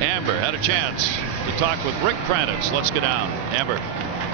Amber had a chance to talk with Rick Kranitz. Let's get down. Amber.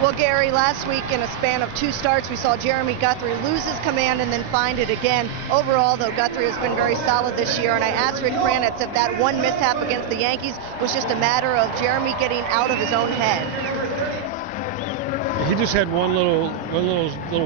Well, Gary, last week in a span of 2 starts, we saw Jeremy Guthrie lose his command and then find it again. Overall, though, Guthrie has been very solid this year, and I asked Rick Kranitz if that one mishap against the Yankees was just a matter of Jeremy getting out of his own head. He just had one little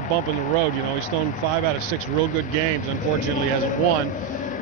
bump in the road. You know, he's thrown 5 out of 6 real good games. Unfortunately, hasn't won,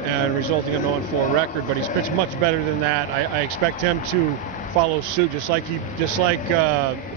and resulting in an 0-4 record. But he's pitched much better than that. I expect him to follow suit, just like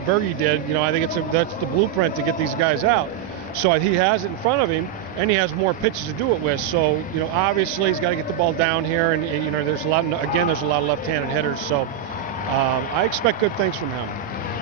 Berge did. You know, I think that's the blueprint to get these guys out. So he has it in front of him, and he has more pitches to do it with. So, you know, obviously he's got to get the ball down here, and you know, there's a lot of left-handed hitters. So I expect good things from him.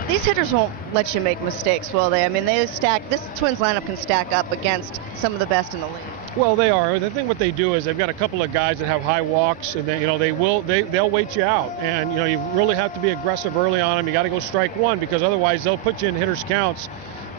These hitters won't let you make mistakes, will they? I mean, this Twins lineup can stack up against some of the best in the league. Well, they are. The thing what they do is they've got a couple of guys that have high walks, and they'll wait you out. And you know, you really have to be aggressive early on them. You got to go strike one, because otherwise they'll put you in hitters counts,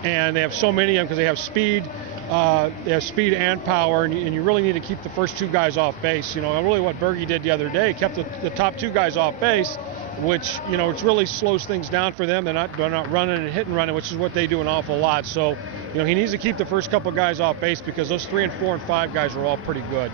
and they have so many of them because they have speed. They have speed and power, and you really need to keep the first 2 guys off base. You know, really what Berge did the other day, kept the top 2 guys off base, which, you know, it really slows things down for them. They're not running and hit and running, which is what they do an awful lot. So, you know, he needs to keep the first couple guys off base, because those 3 and 4 and 5 guys are all pretty good.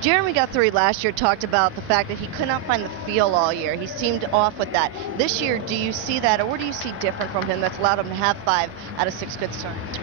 Jeremy Guthrie last year talked about the fact that he could not find the feel all year. He seemed off with that. This year, do you see that, or what do you see different from him that's allowed him to have 5 out of 6 good starts?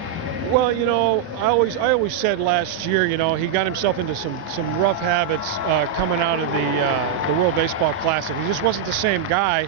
Well, you know, I always said last year, you know, he got himself into some rough habits coming out of the World Baseball Classic. He just wasn't the same guy,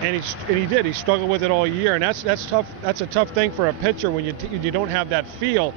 and he struggled with it all year, and that's tough. That's a tough thing for a pitcher when you don't have that feel.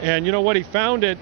And you know what, he found it.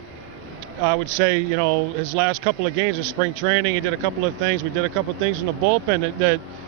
I would say, you know, his last couple of games of spring training, he did a couple of things. We did a couple of things in the bullpen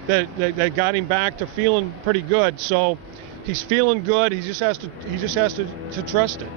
that got him back to feeling pretty good. So he's feeling good. He just has to trust it.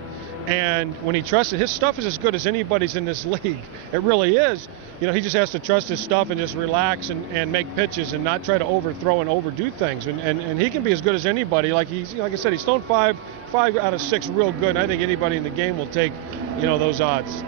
And when he trusts it, his stuff is as good as anybody's in this league. It really is. You know, he just has to trust his stuff and just relax and make pitches and not try to overthrow and overdo things. And he can be as good as anybody. Like I said, he's thrown 5 out of 6 real good. And I think anybody in the game will take, you know, those odds.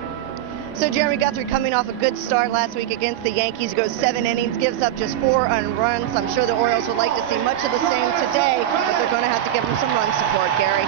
So Jeremy Guthrie coming off a good start last week against the Yankees, goes 7 innings, gives up just 4 earned runs. I'm sure the Orioles would like to see much of the same today, but they're going to have to give him some run support, Gary.